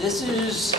This is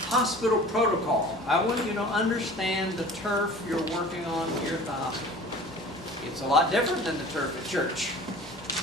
hospital protocol. I want you to understand the turf you're working on here at the hospital. It's a lot different than the turf at church.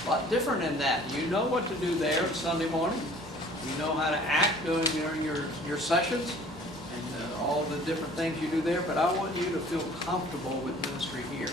A lot different in that. You know what to do there Sunday morning. You know how to act during your sessions and all the different things you do there, but I want you to feel comfortable with ministry here.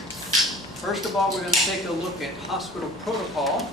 First of all, we're going to take a look at hospital protocol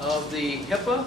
of the HIPAA,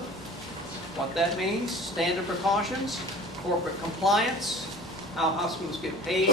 what that means, standard precautions, corporate compliance, how hospitals get paid,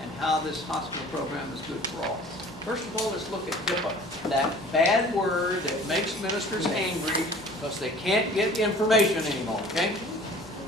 and how this hospital program is good for all. First of all, let's look at HIPAA, that bad word that makes ministers angry because they can't get information anymore, okay?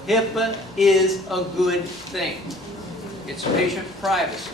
HIPAA is a good thing. It's patient privacy.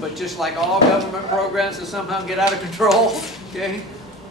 But just like all government programs that somehow get out of control, okay?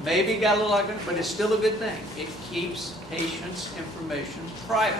Maybe got a little out of control, but it's still a good thing. It keeps patients' information private.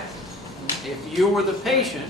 If you were the patient,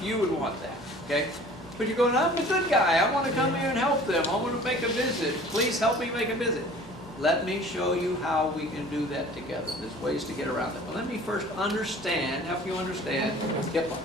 you would want that, okay? But you're going, I'm a good guy. I want to come here and help them. I want to make a visit. Please help me make a visit. Let me show you how we can do that together. There's ways to get around it. But let me first help you understand HIPAA.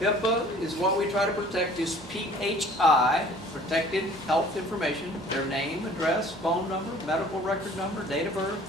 HIPAA is what we try to protect is PHI, protected health information, their name, address, phone number, medical record number, date of birth,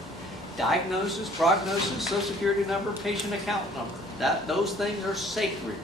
diagnosis, prognosis, social security number, patient account number. Those things are sacred.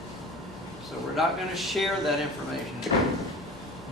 So we're not going to share that information.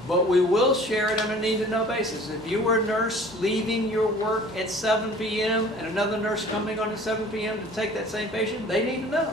But we will share it on a need-to-know basis. If you were a nurse leaving your work at 7 p.m. and another nurse coming on at 7 p.m. to take that same patient, they need to know.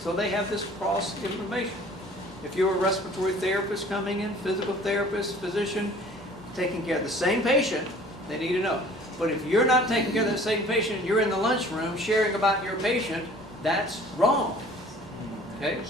So they have this cross information. If you're a respiratory therapist coming in, physical therapist, physician, taking care of the same patient, they need to know. But if you're not taking care of that same patient, you're in the lunchroom sharing about your patient, that's wrong. Okay?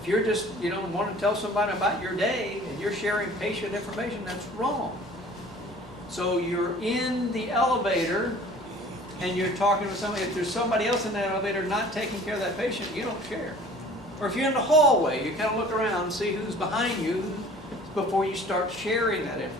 If you're just, want to tell somebody about your day and you're sharing patient information, that's wrong. So you're in the elevator and you're talking with somebody. If there's somebody else in that elevator not taking care of that patient, you don't share. Or if you're in the hallway, you kind of look around and see who's behind you before you start sharing that information.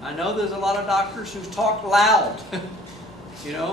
I know there's a lot of doctors who talk loud,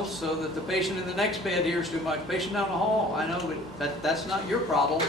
so that the patient in the next bed hears too much. Patient down the hall, I know, but that's not your problem.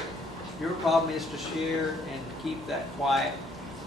Your problem is to share and keep that quiet.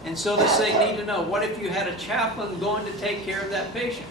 And so they need to know, what if you had a chaplain going to take care of that patient?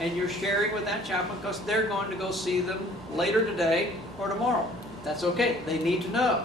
And you're sharing with that chaplain because they're going to go see them later today or tomorrow. That's okay. They need to know.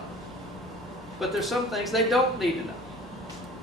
But there's some things they don't need to know.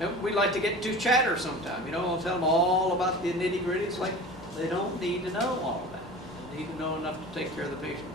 And we like to get into chatter sometime. We'll tell them all about the nitty-gritty. It's like they don't need to know all of that. They need to know enough to take care of the patient.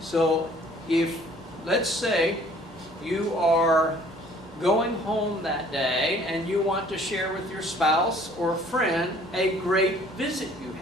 So if, let's say, you are going home that day and you want to share with your spouse or a friend a great visit you had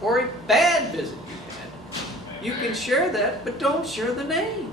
or a bad visit you had, you can share that, but don't share the name.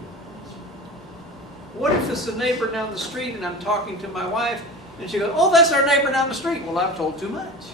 What if it's a neighbor down the street and I'm talking to my wife and she goes, oh, that's our neighbor down the street. Well, I've told too much,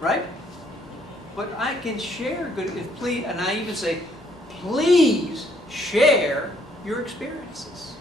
right? But I can share good, and I even say, please share your experiences.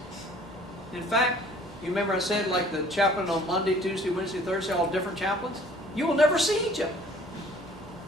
In fact, you remember I said like the chaplain on Monday, Tuesday, Wednesday, Thursday, all different chaplains? You will never see each other.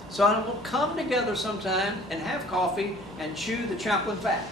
So I will come together sometime and have coffee and chew the chaplain fat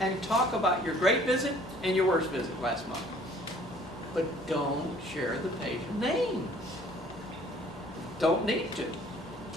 and talk about your great visit and your worst visit last month. But don't share the patient name. Don't need to.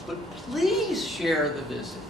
But please share the visit.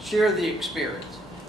Share the experience.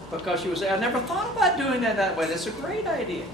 Because you would say, I never thought about doing that way. That's a great idea.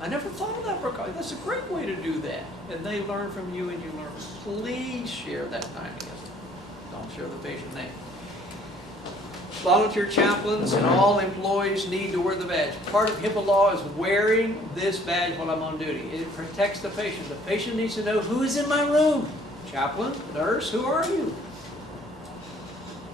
I never thought of that. That's a great way to do that. And they learn from you and you learn. Please share that time together. Don't share the patient name. Volunteer chaplains and all employees need to wear the badge. Part of HIPAA law is wearing this badge while I'm on duty. It protects the patient. The patient needs to know who is in my room. Chaplain, nurse, who are you?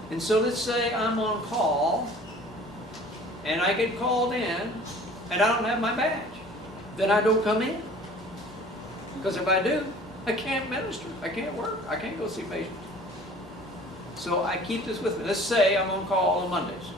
And so let's say I'm on call and I get called in and I don't have my badge. Then I don't come in. Because if I do, I can't minister. I can't work. I can't go see patients. So I keep this with me. Let's say I'm on call on Mondays.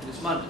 And it's Monday.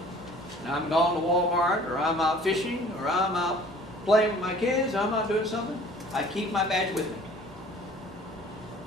And I'm gone to Walmart, or I'm out fishing, or I'm out playing with my kids, I'm out doing something. I keep my badge with me.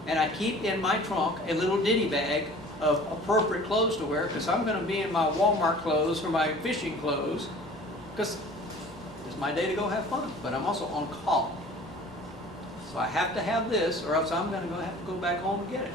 And I keep in my trunk a little ditty bag of appropriate clothes to wear, because I'm going to be in my Walmart clothes or my fishing clothes, because it's my day to go have fun, but I'm also on call. So I have to have this, or else I'm going to have to go back home and get it.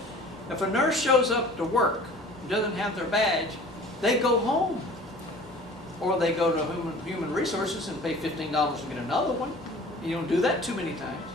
If a nurse shows up to work and doesn't have their badge, they go home. Or they go to human resources and pay $15 to get another one. You don't do that too many times.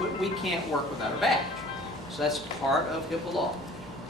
But we can't work without a badge. So that's part of HIPAA law.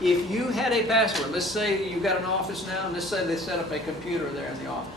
If you had a password, let's say you got an office now, and let's say they set up a computer there in the office,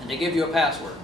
and they give you a password.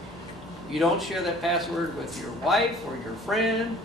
You don't share that password with your wife or your friend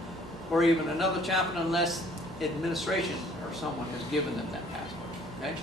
or even another chaplain unless administration or someone has given them that password. Okay?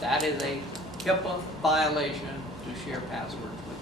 That is a HIPAA violation to share passwords with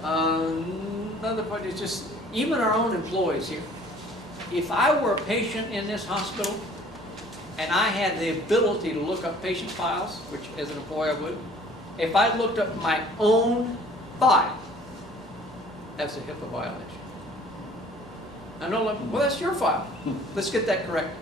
them. Another point is just even our own employees here. If I were a patient in this hospital and I had the ability to look up patient files, which as an employee I would, if I looked up my own file, that's a HIPAA violation. I know, well, that's your file. Let's get that correct.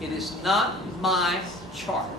It is not my chart.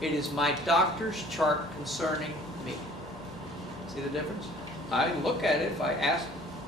It is my doctor's chart concerning me. See the difference? I can look at it if I ask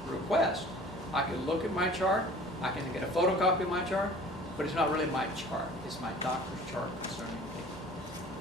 a request. I can look at my chart. I can get a photocopy of my chart, but it's not really my chart. It's my doctor's chart concerning me.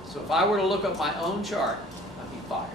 So if I were to look up my own chart, I'd be fired.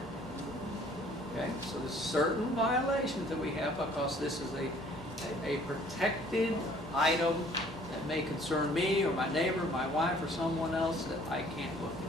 Okay? So there's certain violations that we have because this is a protected item that may concern me or my neighbor, my wife, or someone else that I can't look at.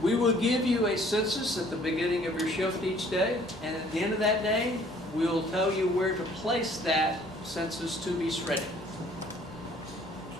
We will give you a census at the beginning of your shift each day, and at the end of that day, we'll tell you where to place that census to be shredded.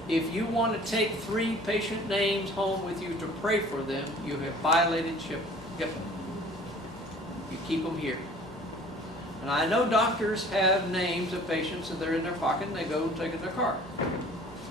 If you want to take 3 patient names home with you to pray for them, you have violated HIPAA. You keep them here. And I know doctors have names of patients and they're in their pocket and they go and take it in their car.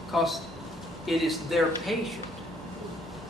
Because it is their patient.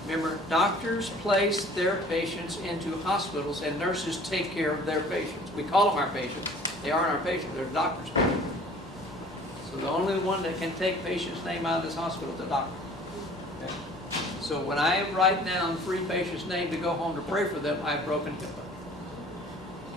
Remember, doctors place their patients into hospitals and nurses take care of their patients. We call them our patients. They aren't our patients, they're doctor's patients. So the only one that can take patient's name out of this hospital is the doctor. Okay? So when I write down 3 patients' names to go home to pray for them, I've broken HIPAA.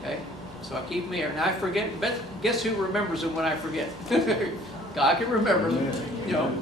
Okay? So I keep them here. And I forget, but guess who remembers them when I forget? God can remember them. You know.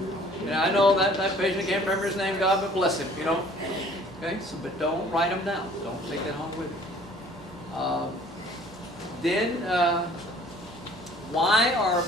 And I know that patient can't remember his name, God but bless him, you know. Okay, so but don't write them down. Don't take that home with you. Why are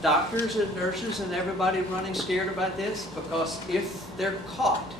doctors and nurses and everybody running scared about this? Because if they're caught,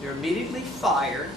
they're immediately fired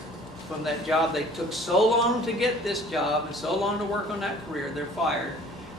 from that job. They took so long to get this job and so long to work on that career, they're fired.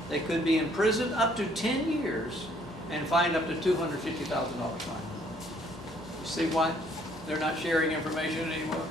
They could be in prison up to 10 years and fined up to $250,000 fine. You see why they're not sharing information anymore?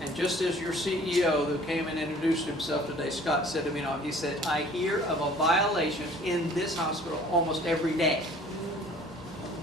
And just as your CEO who came and introduced himself today, Scott, said to me, he said, I hear of a violation in this hospital almost every day.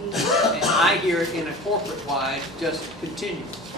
And I hear it in a corporate-wide, just continuous.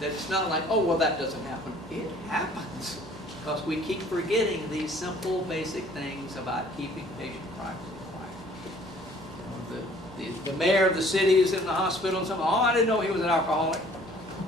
That it's not like, oh, well, that doesn't happen. It happens. Because we keep forgetting these simple, basic things about keeping patient privacy quiet. You know, the mayor of the city is in the hospital and something, oh, I didn't know he was an alcoholic.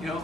You know?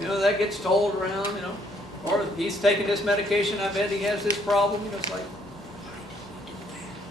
You know, that gets told around, you know. Or he's taking this medication, I bet he has this problem. You know, it's like,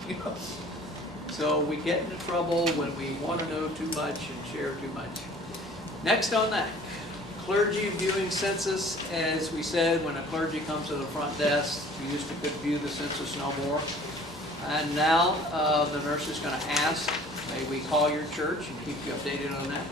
you know. So we get into trouble when we want to know too much and share too much. Next on that, clergy viewing census. As we said, when a clergy comes to the front desk, we used to could view the census no more. And now the nurse is going to ask, may we call your church and keep you updated on that.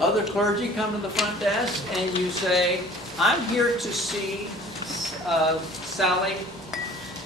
Other clergy come to the front desk and you say, I'm here to see Sally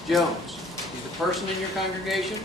Jones. She's a person in your congregation.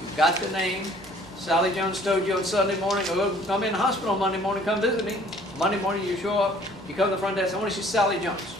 You've got the name. Sally Jones told you on Sunday morning, oh, come in the hospital Monday morning, come visit me. Monday morning you show up, you come to the front desk, I want to see Sally Jones.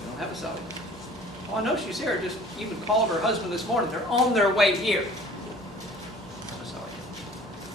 You don't have a Sally Jones. Oh, I know she's here. Just even called her husband this morning. They're on their way here.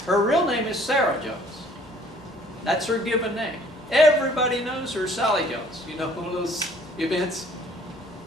Her real name is Sarah Jones. That's her given name. Everybody knows her Sally Jones. You know, one of those events.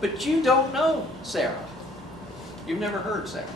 But you don't know Sarah. You've never heard Sarah.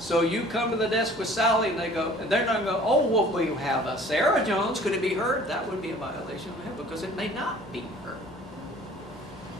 So you come to the desk with Sally, and they're not going to go, oh, well, we have a Sarah Jones. Could it be her? That would be a violation of HIPAA because it may not be her.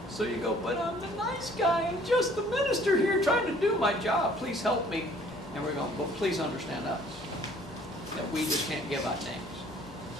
So you go, but I'm the nice guy. I'm just the minister here trying to do my job. Please help me. And we're going, well, please understand us, that we just can't give out names.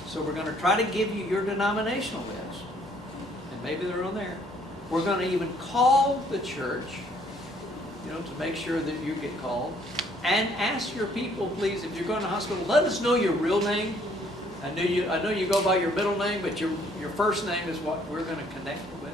So we're going to try to give you your denominational list, and maybe they're on there. We're going to even call the church, to make sure that you get called. And ask your people, please, if you're going to the hospital, let us know your real name. I know you go by your middle name, but your first name is what we're going to connect you with.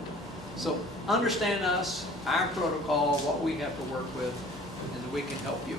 So understand us, our protocol, what we have to work with, and we can help you.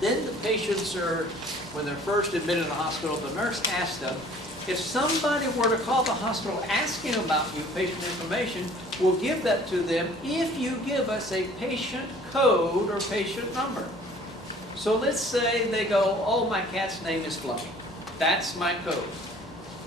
Then the patients are, when they're first admitted to the hospital, the nurse asks them, if somebody were to call the hospital asking about you, patient information, we'll give that to them if you give us a patient code or patient number. So let's say they go, oh, my cat's name is Fluffy. That's my code.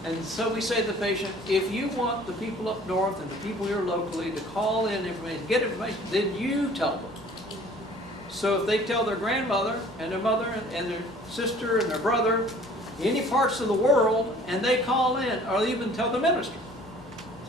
And so we say to the patient, if you want the people up north and the people here locally to call in information, get information, then you tell them. So if they tell their grandmother and their mother and their sister and their brother, any parts of the world, and they call in, or even tell the minister.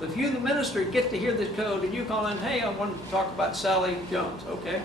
So if you, the minister, get to hear this code and you call in, hey, I want to talk about Sally Jones. Okay.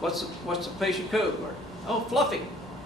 What's the patient code? Oh, Fluffy.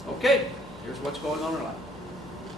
Okay. Here's what's going on in her life.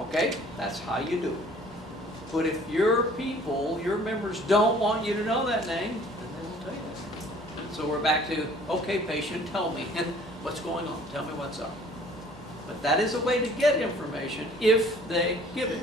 Okay. That's how you do it. But if your people, your members, don't want you to know that name, then they won't tell you that. And so we're back to, okay, patient, tell me what's going on. Tell me what's up. But that is a way to get information if they give it.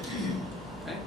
Okay?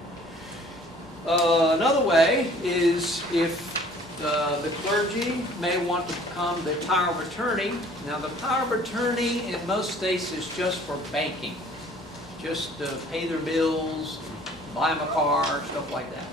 Another way is if the clergy may want to become the power of attorney. Now the power of attorney in most states is just for banking. Just to pay their bills, buy them a car, stuff like that.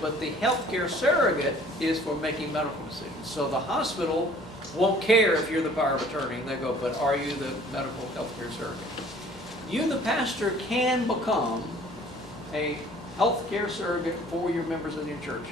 But the healthcare surrogate is for making medical decisions. So the hospital won't care if you're the power of attorney. They go, but are you the medical healthcare surrogate? You, the pastor, can become a healthcare surrogate for your members of your church.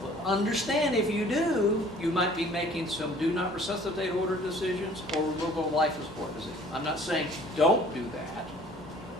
But understand, if you do, you might be making some do not resuscitate order decisions or removal of life support decisions. I'm not saying don't do that.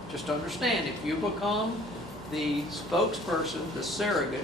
Just understand, if you become the spokesperson, the surrogate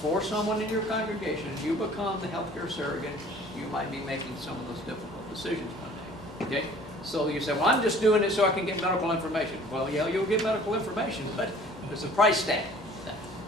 for someone in your congregation, you become the healthcare surrogate, you might be making some of those difficult decisions one day. Okay? So you say, well, I'm just doing it so I can get medical information. Well, yeah, you'll get medical information, but there's a price tag.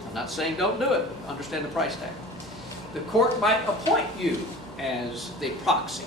I'm not saying don't do it, but understand the price tag. The court might appoint you as the proxy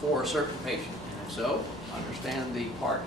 for a certain patient. So understand the part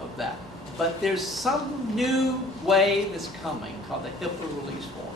of that. But there's some new way that's coming called the HIPAA release form.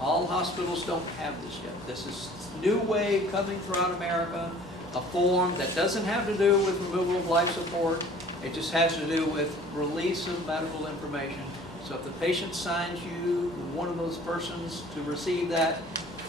All hospitals don't have this yet. This is a new way coming throughout America, a form that doesn't have to do with removal of life support. It just has to do with release of medical information. So if the patient signs you, one of those persons, to receive that,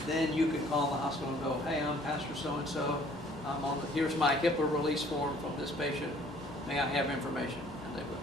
then you can call the hospital and go, hey, I'm Pastor so-and-so. Here's my HIPAA release form from this patient. May I have information? And they will.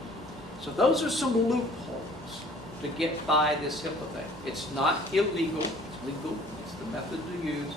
So those are some loopholes to get by this HIPAA thing. It's not illegal. It's legal. It's the method to use.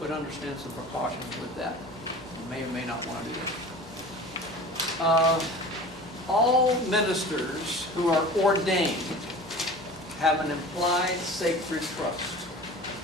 But understand some precautions with that. You may or may not want to do that. All ministers who are ordained have an implied sacred trust.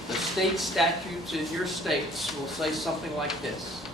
The state statutes in your states will say something like this,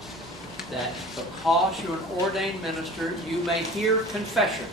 that because you're an ordained minister, you may hear confession.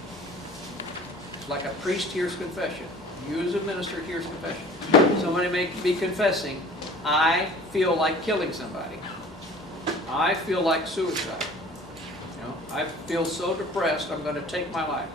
It's like a priest hears confession. You as a minister hears confession. Somebody may be confessing, I feel like killing somebody. I feel like suicide. I feel so depressed, I'm going to take my life.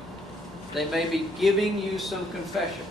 They may be giving you some confession.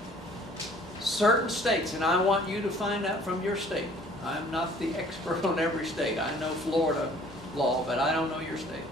Certain states, and I want you to find out from your state. I'm not the expert on every state. I know Florida law, but I don't know your state.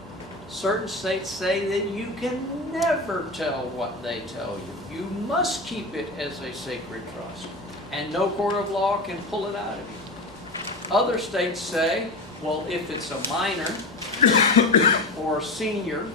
Certain states say that you can never tell what they tell you. You must keep it as a sacred trust, and no court of law can pull it out of you. Other states say, well, if it's a minor or a senior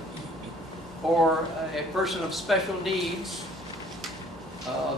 or a person of special needs,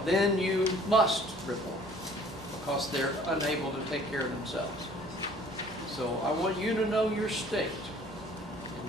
then you must report because they're unable to take care of themselves. So I want you to know your state.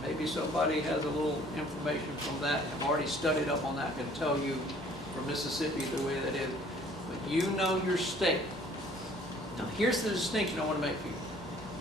maybe somebody has a little information from that, have already studied up on that, can tell you from Mississippi the way that is. But you know your state. Now here's the distinction I want to make for you.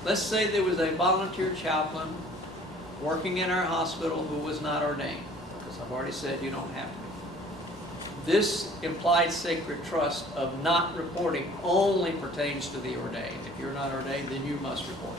Let's say there was a volunteer chaplain working in our hospital who was not ordained, because I've already said you don't have to be. This implied sacred trust of not reporting only pertains to the ordained. If you're not ordained, then you must report.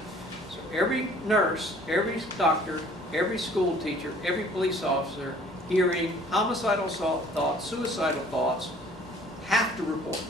So every nurse, every doctor, every school teacher, every police officer hearing homicidal thoughts, suicidal thoughts, have to report.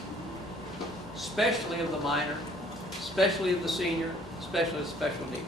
Especially of the minor, especially of the senior, especially of special needs.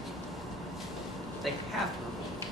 They have to report.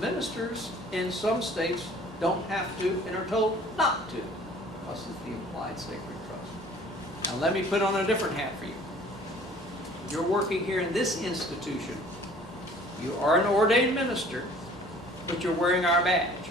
Ministers in some states don't have to and are told not to, because it's the implied sacred trust. Now let me put on a different hat for you. You're working here in this institution. You are an ordained minister, but you're wearing our badge.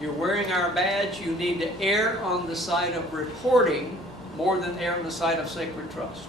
You're wearing our badge. You need to err on the side of reporting more than err on the side of sacred trust.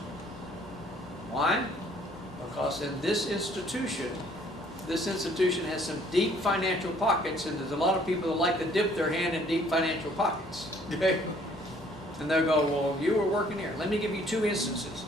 Why? Because in this institution has some deep financial pockets, and there's a lot of people that like to dip their hand in deep financial pockets. Okay? And they'll go, well, you were working here. Let me give you two instances.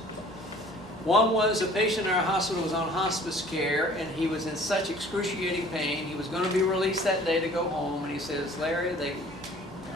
One was a patient in our hospital was on hospice care, and he was in such excruciating pain. He was going to be released that day to go home, and he says, Larry,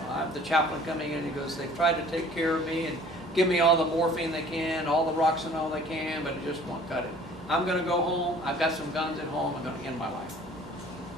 I have the chaplain coming in, and he goes, they've tried to take care of me and give me all the morphine they can, all the Roxanol they can, but it just won't cut it. I'm going to go home. I've got some guns at home. I'm going to end my life.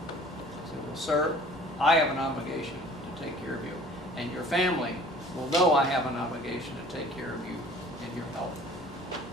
I said, well, sir, I have an obligation to take care of you, and your family will know I have an obligation to take care of you and your health.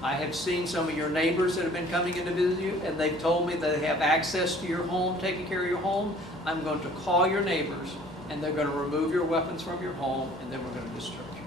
I have seen some of your neighbors that have been coming in to visit you, and they've told me that they have access to your home, taking care of your home. I'm going to call your neighbors, and they're going to remove your weapons from your home, and then we're going to discharge you.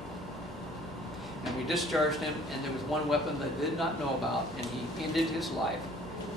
And we discharged him, and there was one weapon they did not know about, and he ended his life.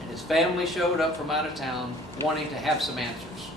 And his family showed up from out of town wanting to have some answers.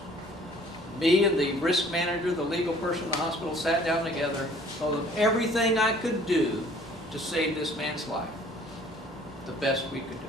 Me and the risk manager, the legal person in the hospital, sat down together, told them everything I could do to save this man's life. The best we could do.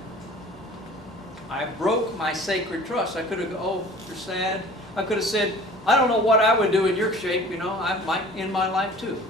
I broke my sacred trust. I could have, oh, you're sad. I could have said, I don't know what I would do in your shape, you know, I might end my life too.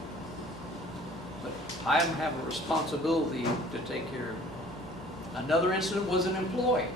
But I have a responsibility to take care of you. Another incident was an employee.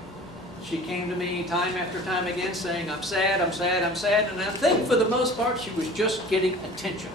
She came to me time after time again saying, I'm sad, I'm sad, I'm sad. And I think for the most part she was just getting attention.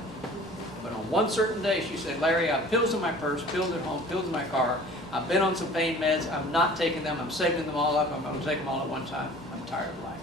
But on one certain day she said, Larry, I have pills in my purse, pills at home, pills in my car. I've been on some pain meds. I'm not taking them. I'm saving them all up. I'm going to take them all at one time. I'm tired of life.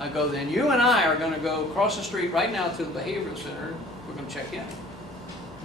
I go, then you and I are going to go across the street right now to the behavioral center. We're going to check in.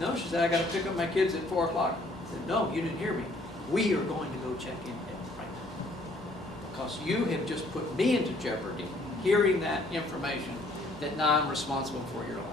No, she said, I got to pick up my kids at 4 o'clock. I said, no, you didn't hear me. We are going to go check in right now. Because you have just put me into jeopardy, hearing that information that now I'm responsible for your life.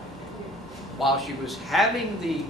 While she was having the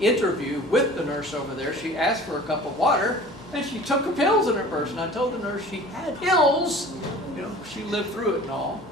interview with the nurse over there, she asked for a cup of water, and she took her pills in her purse. And I told the nurse she had pills. You know, she lived through it and all.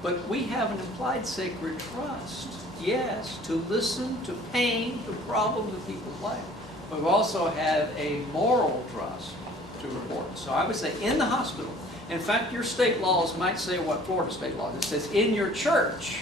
But we have an implied sacred trust, yes, to listen to pain, to problems in people's life. But we also have a moral trust to report. So I would say in the hospital, in fact, your state laws might say what Florida state law. It says in your church,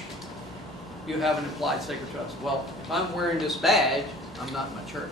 you have an implied sacred trust. Well, if I'm wearing this badge, I'm not in my church.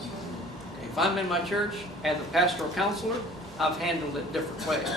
Okay, if I'm in my church as a pastoral counselor, I've handled it different ways.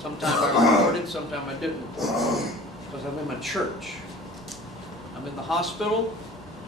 Sometimes I reported, sometimes I didn't report. Because I'm in my church. I'm in the hospital,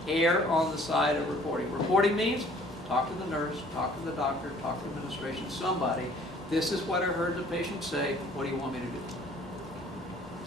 err on the side of reporting. Reporting means talk to the nurse, talk to the doctor, talk to administration, somebody. This is what I heard the patient say. What do you want me to do?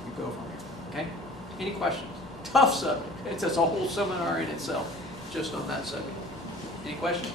You go from here. Okay? Any questions? Tough subject. It's a whole seminar in itself, just on that subject. Any questions?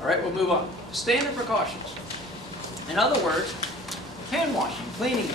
All right, we'll move on. Standard precautions. In other words, hand washing, cleaning.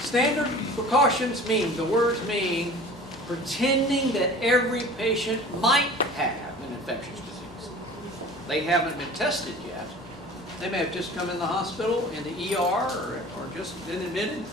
Standard precautions mean, the words mean, pretending that every patient might have an infectious disease. They haven't been tested yet. They may have just come in the hospital, in the ER, or just been admitted.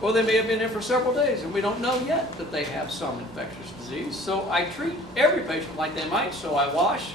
Or they may have been there for several days, and we don't know yet that they have some infectious disease. So I treat every patient like they might, so I wash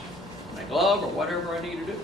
my glove or whatever I need to do.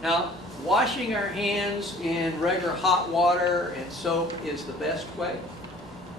Now, washing our hands in regular hot water and soap is the best way.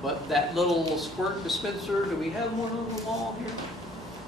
But that little squirt dispenser, do we have one on the wall here?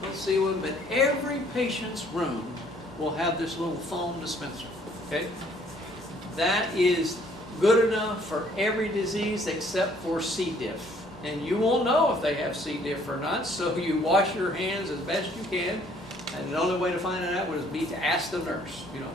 Let's see one. But every patient's room will have this little foam dispenser. Okay? That is good enough for every disease except for C. diff. And you won't know if they have C. diff or not, so you wash your hands as best you can. And the only way to find it out would be to ask the nurse, you know,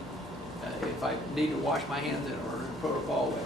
if I need to wash my hands in or in a protocol way.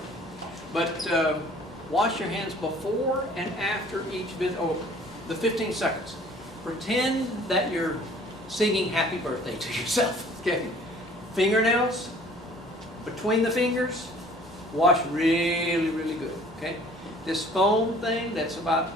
But wash your hands before and after each visit. Oh, the 15 seconds. Pretend that you're singing happy birthday to yourself. Okay? Fingernails, between the fingers, wash really, really good. Okay? This foam thing that's about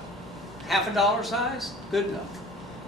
$50 size, good enough.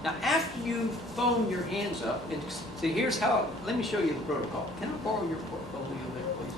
Now, after you foam your hands up, and see, here's how, let me show you the protocol. Can I borrow your portfolio there, please?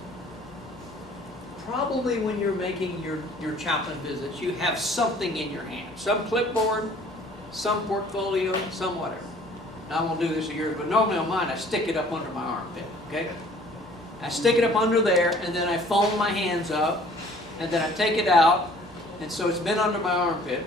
Probably when you're making your chaplain visits, you have something in your hand. Some clipboard, some portfolio, some whatever. Now, I won't do this a year, but normally on mine, I stick it up under my armpit, okay? I stick it up under there, and then I foam my hands up, and then I take it out, and so it's been under my armpit.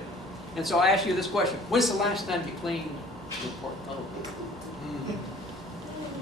And so I ask you this question: when's the last time you cleaned your portfolio?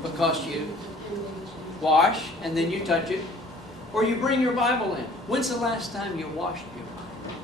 Because you wash and then you touch it, or you bring your Bible in. When's the last time you washed your Bible?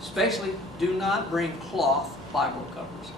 Especially, do not bring cloth Bible covers.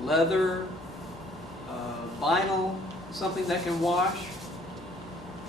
Leather, vinyl, something that can wash.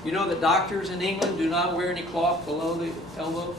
You know that doctors in England do not wear any cloth below the elbow?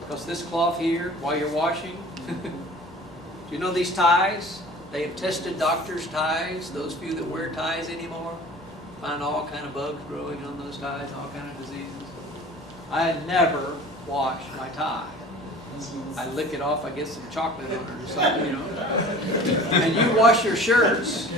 Because this cloth here, while you're washing, do you know these ties? They have tested doctors' ties, those few that wear ties anymore. Find all kind of bugs growing on those ties, all kind of diseases. I never wash my tie. I lick it off, I get some chocolate on it or something, you know. And you wash your shirts,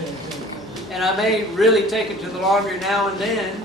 and I may really take it to the laundry now and then,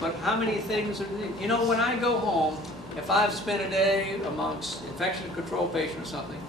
but how many things are there? You know, when I go home, if I've spent a day amongst infection control patients or something,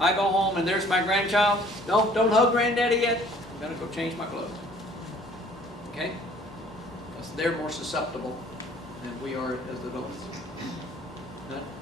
I go home and there's my grandchild. Don't hug granddaddy yet. I'm going to go change my clothes. Okay? Because they're more susceptible than we are as adults.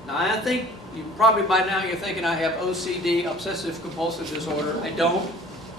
Now, I think you probably by now you're thinking I have OCD, obsessive compulsive disorder. I don't.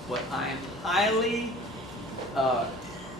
But I am highly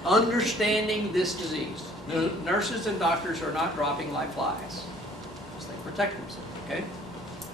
understanding this disease. The nurses and doctors are not dropping like flies. They protect themselves, okay?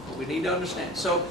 But we need to understand. So,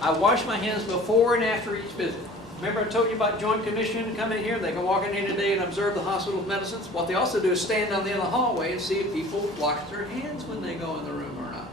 I wash my hands before and after each visit. Remember I told you about Joint Commission come in here, they can walk in here today and observe the hospital's medicines. What they also do is stand down there in the hallway and see if people wash their hands when they go in the room or not.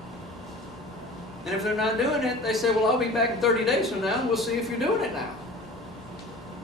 And if they're not doing it, they say, well, I'll be back in 30 days from now and we'll see if you're doing it now.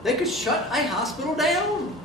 They could shut a hospital down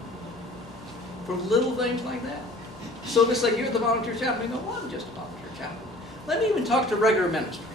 for little things like that. So this like, you're the volunteer chaplain. You go, well, I'm just a volunteer chaplain. Let me even talk to regular ministers.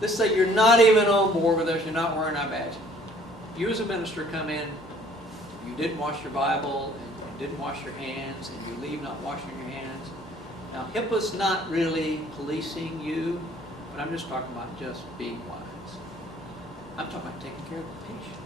Let's say you're not even on board with us, you're not wearing our badge. You as a minister come in, you didn't wash your Bible, and you didn't wash your hands, and you leave not washing your hands. Now, HIPAA's not really policing you, but I'm just talking about just being wise. I'm talking about taking care of the patient,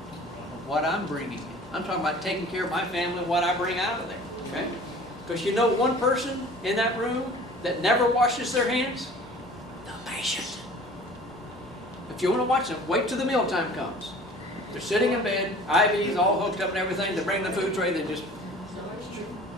what I'm bringing in. I'm talking about taking care of my family, what I bring out of there, okay? Because you know one person in that room that never washes their hands? The patient. If you want to watch them, wait till the mealtime comes. They're sitting in bed, IVs all hooked up and everything. They bring the food tray, they just,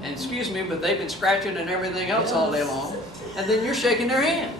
and excuse me, but they've been scratching and everything else all day long. And then you're shaking their hand.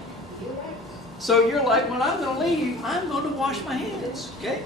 So you're like, when I'm going to leave, I'm going to wash my hands, okay?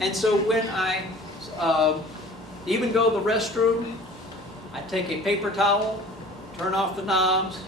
And so when I even go to the restroom, I take a paper towel, turn off the knobs,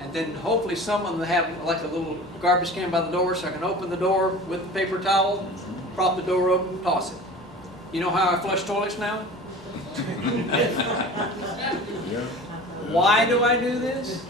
and then hopefully someone will have like a little garbage can by the door so I can open the door with the paper towel, prop the door open, toss it. You know how I flush toilets now? Why do I do this?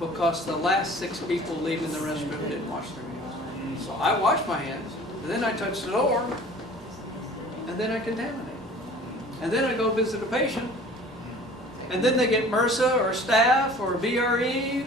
Because the last 6 people leaving the restroom didn't wash their hands. So I wash my hands, and then I touch the door, and then I contaminate. And then I go visit a patient, and then they get MRSA or staph or VRE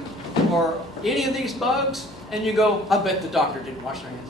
or any of these bugs, and you go, I bet the doctor didn't wash their hands.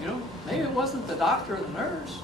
You know, Maybe it wasn't the doctor or the nurse.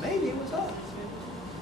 Maybe it was us.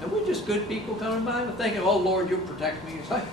And we're just good people coming by and thinking, oh, Lord, you'll protect me. It's like,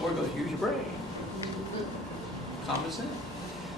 Lord goes, use your brain. Common sense.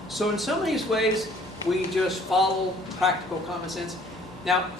So in some of these ways, we just follow practical common sense. Now,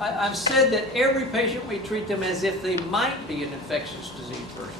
I've said that every patient, we treat them as if they might be an infectious disease person.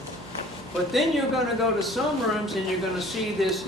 But then you're going to go to some rooms and you're going to see this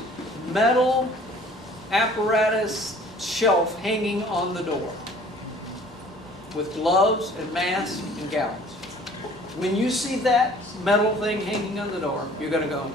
metal apparatus shelf hanging on the door with gloves and masks and gowns. When you see that metal thing hanging on the door, you're going to go,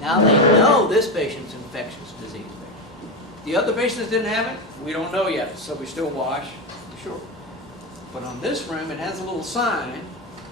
now they know this patient's infectious disease. The other patients didn't have it, we don't know yet, so we still wash, for sure. But on this room, it has a little sign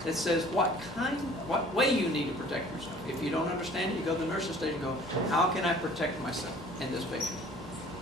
that says what way you need to protect yourself. If you don't understand it, you go to the nurse's station and go, how can I protect myself and this patient?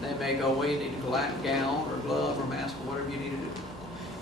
They may go, well, you need a gown or glove or mask or whatever you need to do.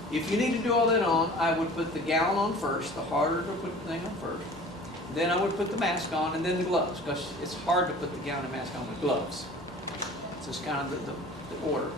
If you need to do all that on, I would put the gown on first, the harder to put the thing on first. Then I would put the mask on and then the gloves, because it's hard to put the gown and mask on with gloves. It's just kind of the order.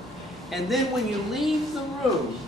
And then when you leave the room,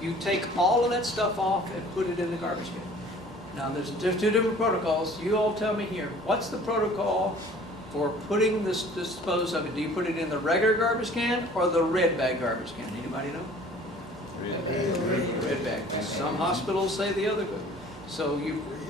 you take all of that stuff off and put it in the garbage can. Now there's two different protocols. You all tell me here, what's the protocol for putting this dispose of it? Do you put it in the regular garbage can or the red bag garbage can? Anybody know? Red bag. Some hospitals say the other way. So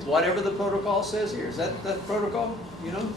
whatever the protocol says here, is that protocol? You know?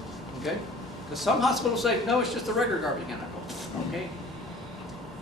Okay. Because some hospitals say, no, it's just the regular garbage can. I go, okay.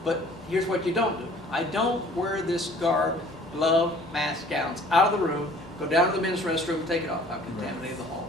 But here's what you don't do. I don't wear this garb, glove, mask, gowns out of the room, go down to the men's restroom, take it off. I've contaminated the hall.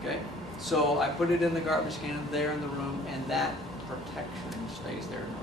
Okay? So I put it in the garbage can there in the room, and that protection stays there in the room.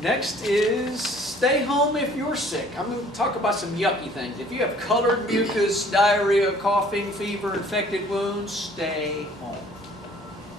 Next is stay home if you're sick. I'm going to talk about some yucky things. If you have colored mucus, diarrhea, coughing, fever, infected wounds, stay home.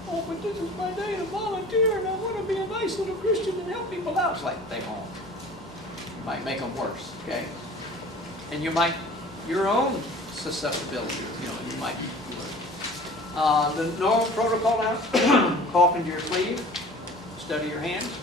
Oh, but this is my day to volunteer and I want to be a nice little Christian and help people out. It's like, stay home. You might make them worse, okay? And you might, your own susceptibility, you might be worse. The normal protocol now, cough into your sleeve, study your hands.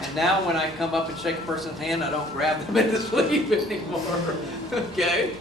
And now when I come up and shake a person's hand, I don't grab them in the sleeve anymore, okay?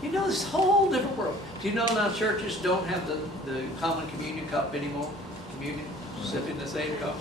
You know, this whole different world. Do you know now churches don't have the common communion cup anymore? Communion, sipping the same cup.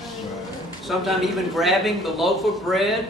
Sometimes even grabbing the loaf of bread.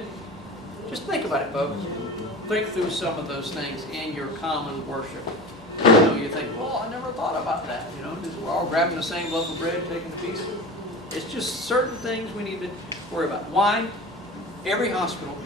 Just think about it, folks. Think through some of those things in your common worship. You know, you think, well, I never thought about that. You know, we're all grabbing the same loaf of bread, taking a piece of it. It's just certain things we need to worry about. Why? Every hospital,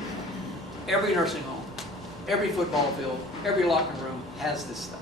every nursing home, every football field, every locker room has this stuff.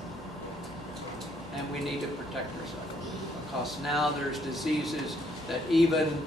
And we need to protect ourselves. Because now there's diseases that even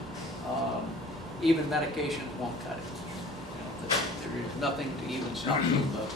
medication won't cut it. You know, there is nothing to even stop them up.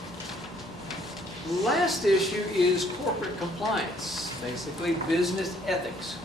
Last issue is corporate compliance, basically business ethics.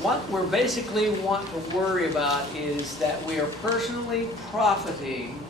What we basically want to worry about is that we are personally profiting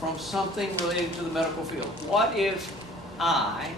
from something related to the medical field. What if I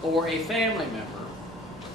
or a family member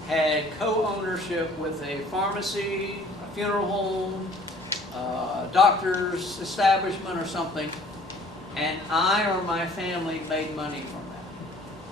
had co-ownership with a pharmacy, a funeral home, a doctor's establishment or something, and I or my family made money from that?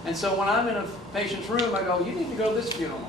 And so when I'm in a patient's room, I go, you need to go to this funeral home.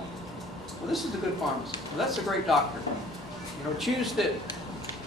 Well, this is a good pharmacy. Well, that's a great doctor. You know, choose this.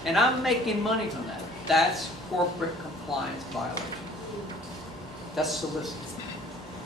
And I'm making money from that. That's corporate compliance violation. That's soliciting.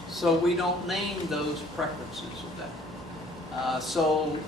So we don't name those preferences of that. So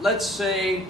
let's say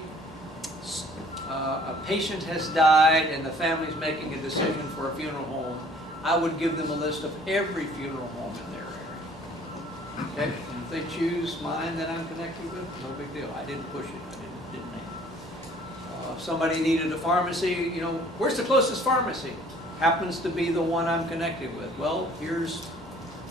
a patient has died and the family's making a decision for a funeral home. I would give them a list of every funeral home in their area. Okay? And if they choose mine that I'm connected with, no big deal. I didn't push it. I didn't name it. If somebody needed a pharmacy, you know, where's the closest pharmacy? Happens to be the one I'm connected with. Well, here's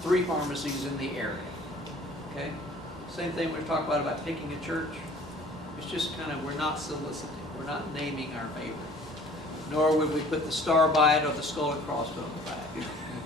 3 pharmacies in the area. Okay? Same thing we talk about picking a church. It's just kind of, we're not soliciting. We're not naming our favorite. Nor would we put the star by it or the skull and crossbones by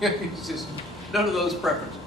it. It's just none of those preferences.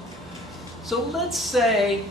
So let's say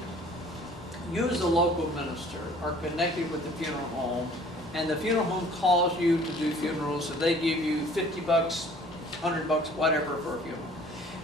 you as a local minister are connected with the funeral home and the funeral home calls you to do funerals, so they give you $50, $100, whatever for a funeral.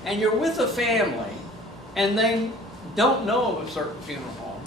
And you're with a family, and they don't know of a certain funeral home,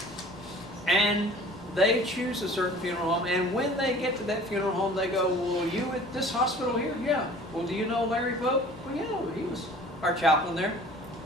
and they choose a certain funeral home, and when they get to that funeral home, they go, well, you at this hospital here? Yeah. Well, do you know Larry Pope? Well, yeah, he was our chaplain there.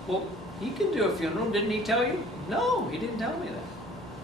Well, he can do a funeral, didn't he tell you? No, he didn't tell me that.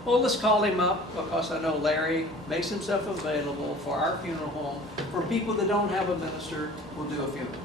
Well, let's call him up, because I know Larry makes himself available for our funeral home. For people that don't have a minister, we'll do a funeral.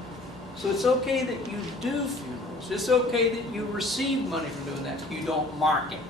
So it's okay that you do funerals. It's okay that you receive money from doing that. You don't market.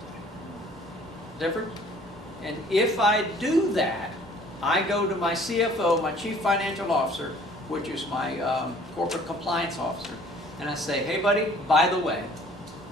Different? And if I do that, I go to my CFO, my Chief Financial Officer, which is my corporate compliance officer, and I say, hey buddy, by the way,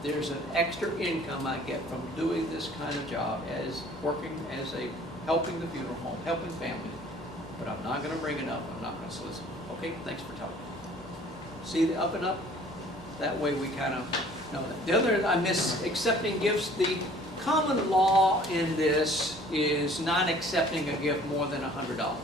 there's an extra income I get from doing this kind of job as working as helping the funeral home, helping families, but I'm not going to bring it up. I'm not going to solicit. Okay, thanks for telling me. See the up and up? That way we kind of know that. The other, I miss accepting gifts. The common law in this is not accepting a gift more than $100.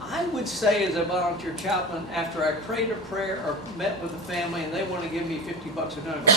I would say as a volunteer chaplain, after I prayed a prayer or met with the family and they want to give me $50 a night,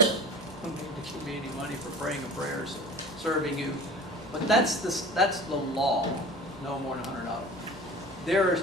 I don't need to give me any money for praying a prayer, serving you. But that's the law, no more than $100. There are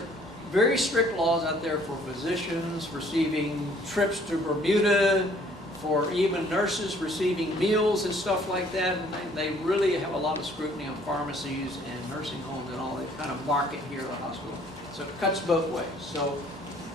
very strict laws out there for physicians receiving trips to Bermuda, for even nurses receiving meals and stuff like that. And they really have a lot of scrutiny on pharmacies and nursing homes and all that kind of market here at the hospital. So it cuts both ways. So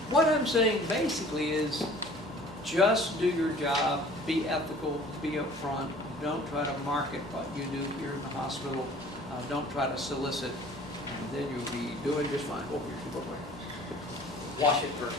what I'm saying basically is just do your job, be ethical, be upfront. Don't try to market what you do here in the hospital. Don't try to solicit, and then you'll be doing just fine. Oh, here's your book. Wash it first.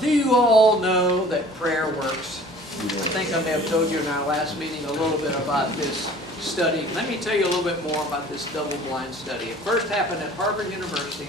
Do you all know that prayer works? I think I may have told you in our last meeting a little bit about this study. Let me tell you a little bit more about this double-blind study. It first happened at Harvard University,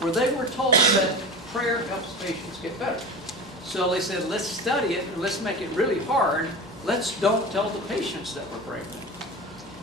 where they were told that prayer helps patients get better. So they said, let's study it and let's make it really hard. Let's don't tell the patients that we're praying for them.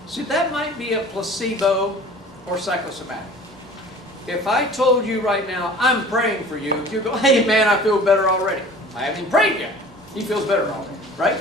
See, that might be a placebo or psychosomatic. If I told you right now, I'm praying for you, you go, hey man, I feel better already. I haven't even prayed yet. He feels better already, right?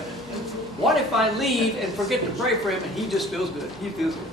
What if I leave and forget to pray for him and he just feels good? He feels good.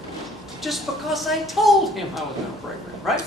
Just because I told him I was going to pray for him, right?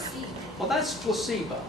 Well, that's placebo.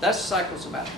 That's psychosomatic.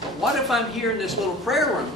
But what if I'm here in this little prayer room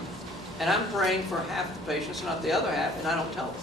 and I'm praying for half the patients, not the other half, and I don't tell them?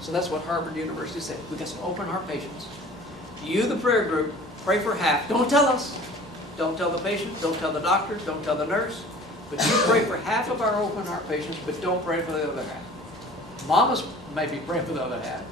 So that's what Harvard University said. We've got some open heart patients. You, the prayer group, pray for half. Don't tell us. Don't tell the patient. Don't tell the doctor. Don't tell the nurse. But you pray for half of our open heart patients, but don't pray for the other half. Mamas may be praying for the other half.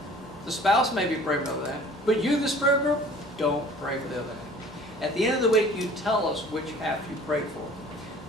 The spouse may be praying for the other half. But you, this prayer group, don't pray for the other half. At the end of the week, you tell us which half you prayed for.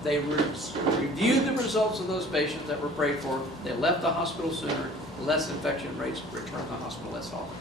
They reviewed the results of those patients that were prayed for. They left the hospital sooner. Less infection rates, return to the hospital less often.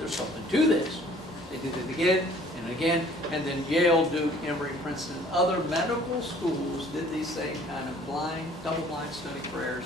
There's something to this. They did it again and again, and then Yale, Duke, Emory, Princeton, other medical schools did these same kind of blind, double-blind study prayers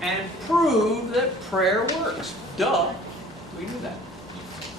and proved that prayer works. Duh, we knew that.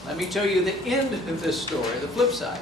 Let me tell you the end of this story, the flip side.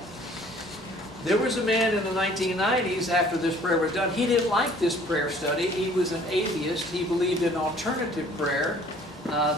There was a man in the 1990s after this prayer was done. He didn't like this prayer study. He was an atheist. He believed in alternative prayer.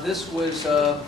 This was a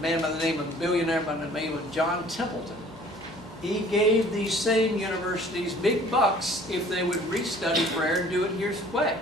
man by the name of, a billionaire by the name of John Templeton. He gave these same universities big bucks if they would restudy prayer and do it his way.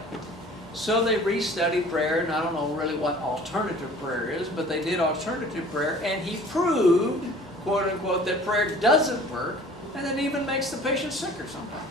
So they restudied prayer, and I don't know really what alternative prayer is, but they did alternative prayer, and he proved, quote unquote, that prayer doesn't work, and it even makes the patient sicker sometimes.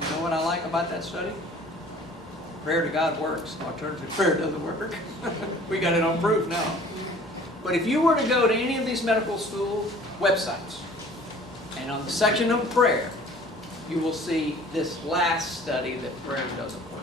You know what I like about that study? Prayer to God works. Alternative prayer doesn't work. We got it on proof now. But if you were to go to any of these medical school websites, and on the section of prayer, you will see this last study that prayer doesn't work.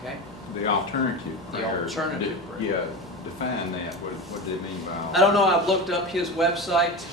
Okay? The alternative prayer. The alternative prayer. Yeah, define that. What do they mean by I don't know. I've looked up his website,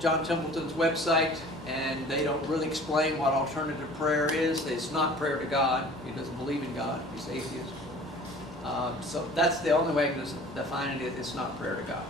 John Templeton's website, and they don't really explain what alternative prayer is. It's not prayer to God. He doesn't believe in God. He's atheist. So that's the only way I can define it. It's not prayer to God.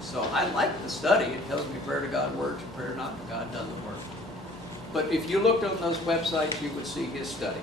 So I like the study. It tells me prayer to God works, prayer not to God doesn't work. But if you looked on those websites, you would see his study.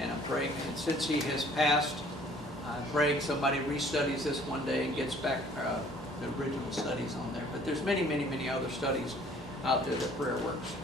And I'm praying, and since he has passed, I'm praying somebody restudies this one day and gets back the original studies on there. But there's many, many, many other studies out there that prayer works.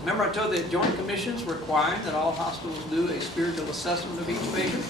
Remember I told you that Joint Commission's requiring that all hospitals do a spiritual assessment of each patient?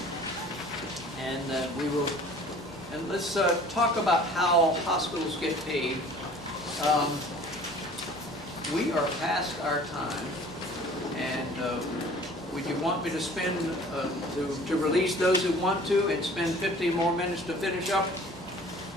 And we will, and let's talk about how hospitals get paid. We are past our time, and would you want me to spend, to release those who want to and spend 15 more minutes to finish up?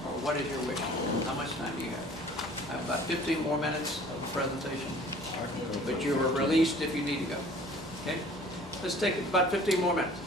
Or what is your wish? How much time do you have? I have about 15 more minutes of a presentation. But you are released if you need to go. Okay? Let's take about 15 more minutes.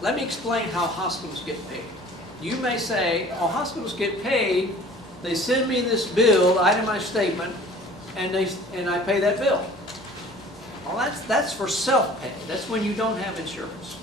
Let me explain how hospitals get paid. You may say, oh, hospitals get paid, they send me this bill, itemized statement, and I pay that bill. Well, that's for self-pay. That's when you don't have insurance.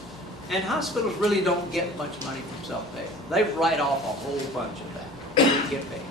And hospitals really don't get much money from self-pay. They write off a whole bunch of that. They get paid.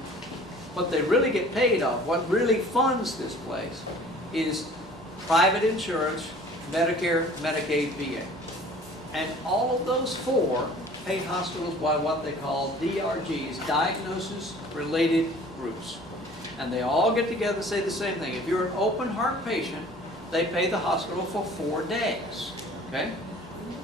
What they really get paid off, what really funds this place, is private insurance, Medicare, Medicaid, VA. And all of those four pay hospitals by what they call DRGs, diagnosis-related groups. And they all get together and say the same thing. If you're an open heart patient, they pay the hospital for 4 days. Okay?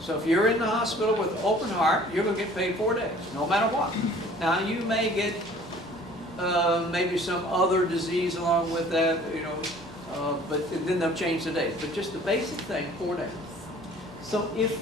So if you're in the hospital with open heart, you're going to get paid 4 days, no matter what. Now you may get maybe some other disease along with that, you know, but then they'll change the days. But just the basic thing, 4 days. So if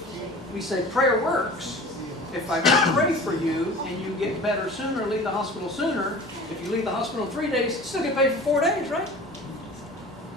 we say prayer works, if I pray for you and you get better sooner, leave the hospital sooner, if you leave the hospital in 3 days, you still get paid for 4 days, right?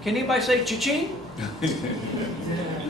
Can anybody say cha-ching?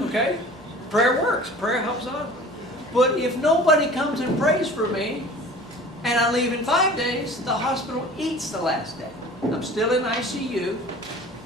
Okay? Prayer works. Prayer helps out. But if nobody comes and prays for me, and I leave in 5 days, the hospital eats the last day. I'm still in ICU.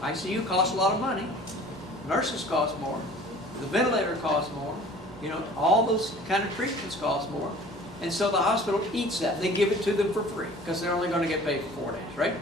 ICU costs a lot of money. Nurses cost more. The ventilator costs more. You know, all those kind of treatments cost more. And so the hospital eats that. They give it to them for free because they're only going to get paid for 4 days, right?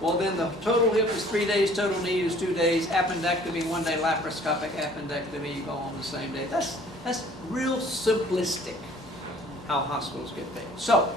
Well, then the total hip is 3 days, total knee is 2 days, appendectomy 1 day, laparoscopic appendectomy, you go on the same day. That's real simplistic how hospitals get paid. So,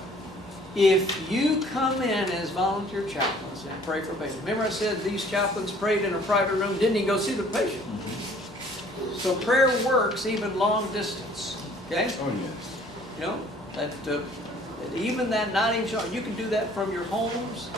if you come in as volunteer chaplains and pray for patients, remember I said these chaplains prayed in a private room, didn't even go see the patient. So prayer works even long distance, okay? Oh, yes. You know, that even that not even short, you can do that from your homes,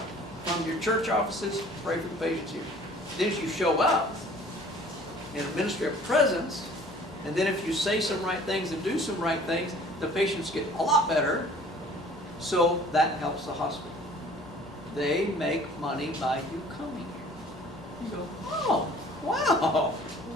from your church offices, pray for the patients here. Then as you show up in a ministry of presence, and then if you say some right things and do some right things, the patients get a lot better, so that helps the hospital. They make money by you coming here. You go, oh, wow,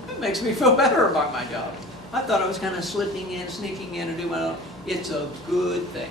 that makes me feel better about my job. I thought I was kind of slipping in, sneaking in and doing my own. It's a good thing.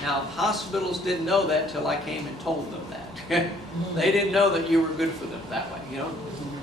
Now, hospitals didn't know that till I came and told them that. They didn't know that you were good for them that way, you know.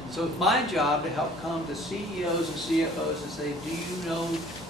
So it's my job to help come to CEOs and CFOs and say, do you know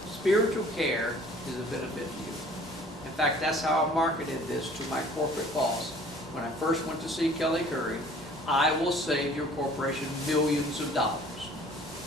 spiritual care is a benefit to you? In fact, that's how I marketed this to my corporate boss. When I first went to see Kelly Curry, I will save your corporation millions of dollars.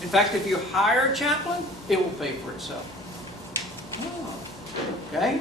In fact, if you hire a chaplain, it will pay for itself. Oh, okay?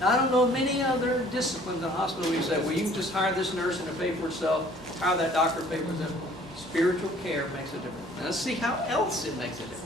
Now, I don't know many other disciplines in the hospital where you say, well, you can just hire this nurse and it'll pay for itself, hire that doctor and pay for itself. Spiritual care makes a difference. Now, let's see how else it makes a difference.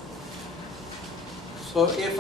So if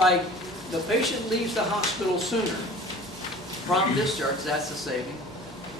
the patient leaves the hospital sooner, prompt discharge, that's the saving.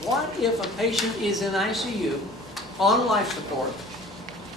What if a patient is in ICU, on life support,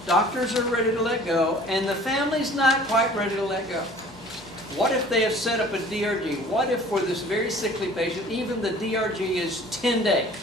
doctors are ready to let go, and the family's not quite ready to let go? What if they have set up a DRG? What if for this very sickly patient, even the DRG is 10 days?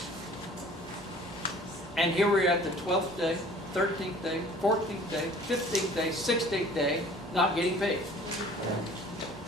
And here we're at the 12th day, 13th day, 14th day, 15th day, 16th day, not getting paid.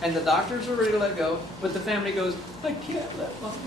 And the doctors are ready to let go, but the family goes, I can't let mom go.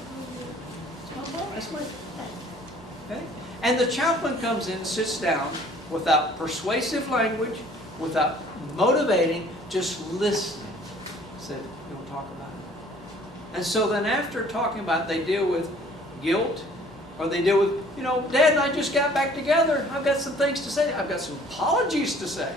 It's my mom, that's my dad. Okay? And the chaplain comes in, sits down, without persuasive language, without motivating, just listening. Said, you don't talk about it. And so then after talking about it, they deal with guilt, or they deal with, you know, Dad and I just got back together. I've got some things to say. I've got some apologies to say.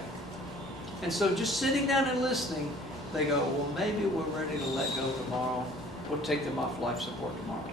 And so just sitting down and listening, they go, well, maybe we're ready to let go tomorrow. We'll take them off life support tomorrow.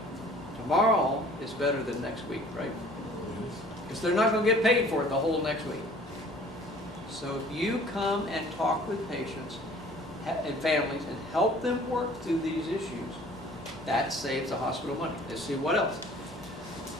Tomorrow is better than next week, right? Because they're not going to get paid for it the whole next week. So if you come and talk with patients and families and help them work through these issues, that saves the hospital money. Let's see what else.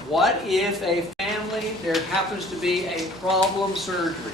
What if a family, there happens to be a problem surgery?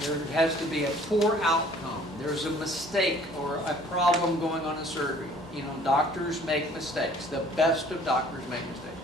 There has to be a poor outcome. There's a mistake or a problem going on in surgery. You know, doctors make mistakes. The best of doctors make mistakes.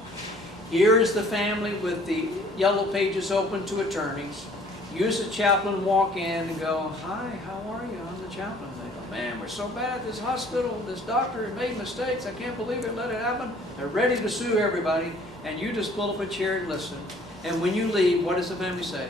Here is the family with the yellow pages open to attorneys. You as a chaplain walk in and go, hi, how are you? I'm the chaplain. They go, man, we're so bad at this hospital. This doctor made mistakes. I can't believe it. Let it happen. They're ready to sue everybody. And you just pull up a chair and listen. And when you leave, what does the family say?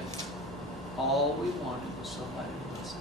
All we wanted was somebody to listen.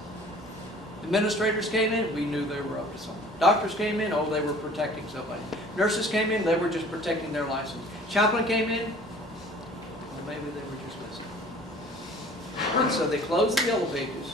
Administrators came in, we knew they were up to something. Doctors came in, oh, they were protecting somebody. Nurses came in, they were just protecting their license. Chaplain came in, well, maybe they were just listening. And so they close the yellow pages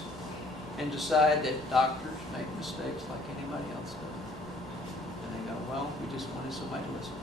and decide that doctors make mistakes like anybody else does. And they go, well, we just wanted somebody to listen.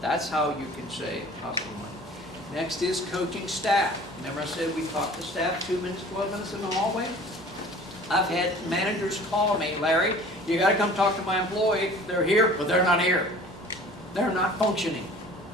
That's how you can save hospital money. Next is coaching staff. Remember I said we talk to staff 2 minutes, 12 minutes in the hallway? I've had managers call me, Larry, you got to come talk to my employee. They're here, but they're not here. They're not functioning.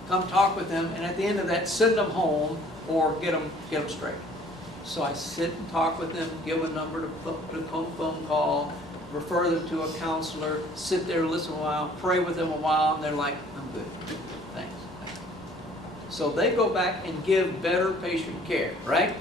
Come talk with them, and at the end of that, send them home or get them straight. So I sit and talk with them, give a number to put a phone call, refer them to a counselor, sit there, listen a while, pray with them a while, and they're like, I'm good. Thanks. So they go back and give better patient care, right?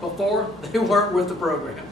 Before, they weren't with the program.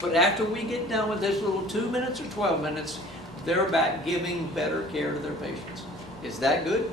But after we get done with this little 2 minutes or 12 minutes, they're back giving better care to their patients. Is that good?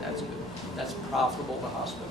That's good. That's profitable to hospital.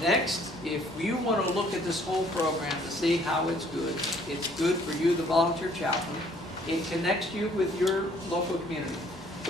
Next, if you want to look at this whole program to see how it's good for you, the volunteer chaplain. It connects you with your local community.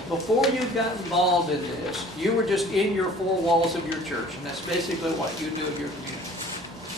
Before you got involved in this, you were just in your four walls of your church, and that's basically what you do of your community.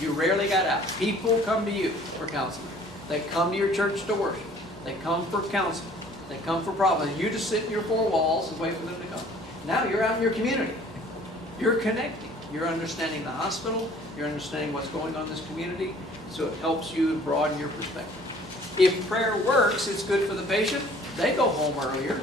You rarely got out. People come to you for counseling. They come to your church to worship. They come for counseling. They come for problems. You just sit in your four walls and wait for them to come. Now you're out in your community. You're connecting. You're understanding the hospital. You're understanding what's going on in this community. So it helps you broaden your perspective. If prayer works, it's good for the patient. They go home earlier.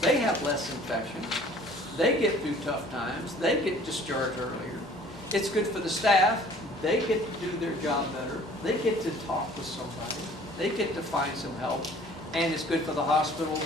They have less infections. They get through tough times. They get discharged earlier. It's good for the staff. They get to do their job better. They get to talk with somebody. They get to find some help. And it's good for the hospital.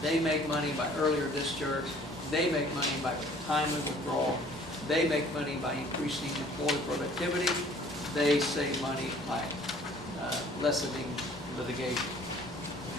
They make money by earlier discharge. They make money by timely withdrawal. They make money by increasing employee productivity. They save money by lessening litigation.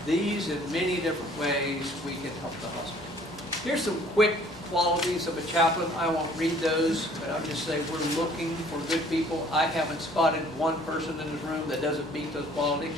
These, in many different ways, we can help the hospital. Here's some quick qualities of a chaplain. I won't read those, but I'll just say we're looking for good people. I haven't spotted one person in this room that doesn't meet those qualities.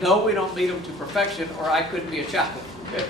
No, we don't meet them to perfection, or I couldn't be a chaplain. Okay?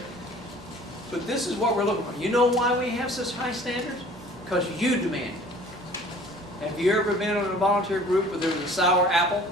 But this is what we're looking for. You know why we have such high standards? Because you demand it. Have you ever been in a volunteer group where there was a sour apple?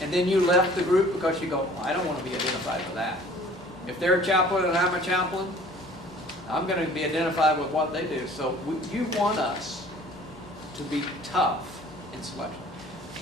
And then you left the group because you go, well, I don't want to be identified with that. If they're a chaplain and I'm a chaplain, I'm going to be identified with what they do. So you want us to be tough in selection.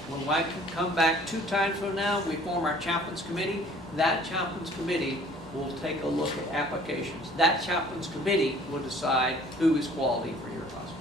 When I come back 2 times from now, we form our chaplains committee. That chaplains committee will take a look at applications. That chaplains committee will decide who is quality for your hospital.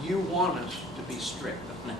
You want us to be strict on that.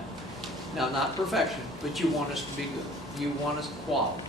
Now, not perfection, but you want us to be good. You want us quality.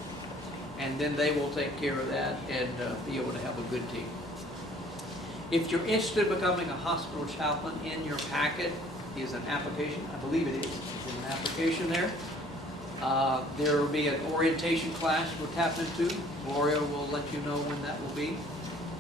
And then they will take care of that and be able to have a good team. If you're interested in becoming a hospital chaplain, in your packet is an application. I believe it is. There's an application there. There will be an orientation class we'll tap into. Gloria will let you know when that will be.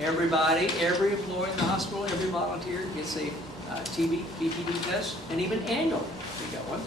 Everybody, every employee in the hospital, every volunteer gets a TB, BPD test, and even annually we got one.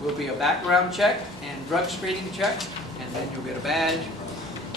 will be a background check and drug screening check, and then you'll get a badge,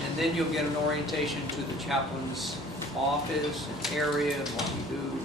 and then you'll get an orientation to the chaplain's office and area and what we do,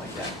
like that.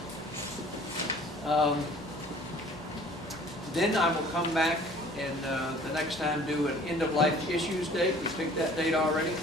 Then I will come back and the next time do an end-of-life issues date. We picked that date already.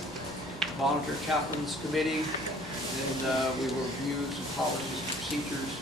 Monitor Chaplains Committee, and we will review some policies and procedures.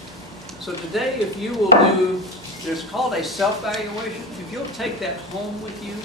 So today, if you will do, there's called a self-evaluation. If you'll take that home with you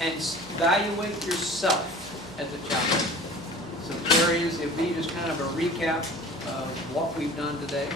and evaluate yourself as a chaplain. Some areas, it'll be just kind of a recap of what we've done today.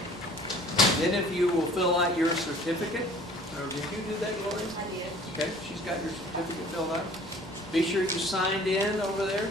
Then if you will fill out your certificate, or did you do that, Gloria? I did. Okay, she's got your certificate filled out. Be sure you signed in over there.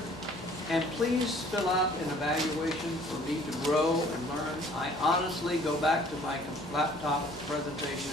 And please fill out an evaluation for me to grow and learn. I honestly go back to my laptop presentation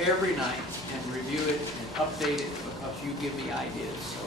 every night and review it and update it because you give me ideas. So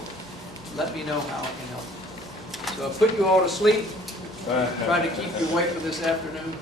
let me know how I can help. So I put you all to sleep. Try to keep you awake for this afternoon.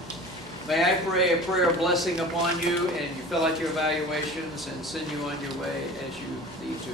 May I pray a prayer of blessing upon you, and you fill out your evaluations and send you on your way as you need to.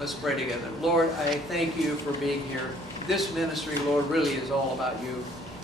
Let's pray together. Lord, I thank you for being here. This ministry, Lord, really is all about you.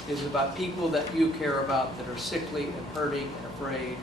It's about people that you care about that are sickly and hurting and afraid,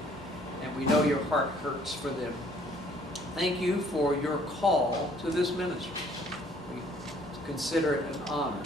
and we know your heart hurts for them. Thank you for your call to this ministry. We consider it an honor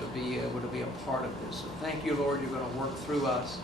to be able to be a part of this. So thank you, Lord, you're going to work through us.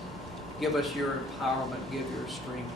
Give us your empowerment, give your strength.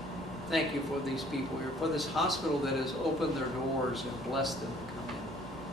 Thank you for these people here, for this hospital that has opened their doors and blessed them to come in.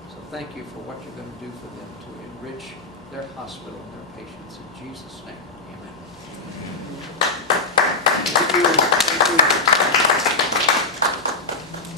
So thank you for what you're going to do for them to enrich their hospital and their patients. In Jesus' name, amen. Thank you.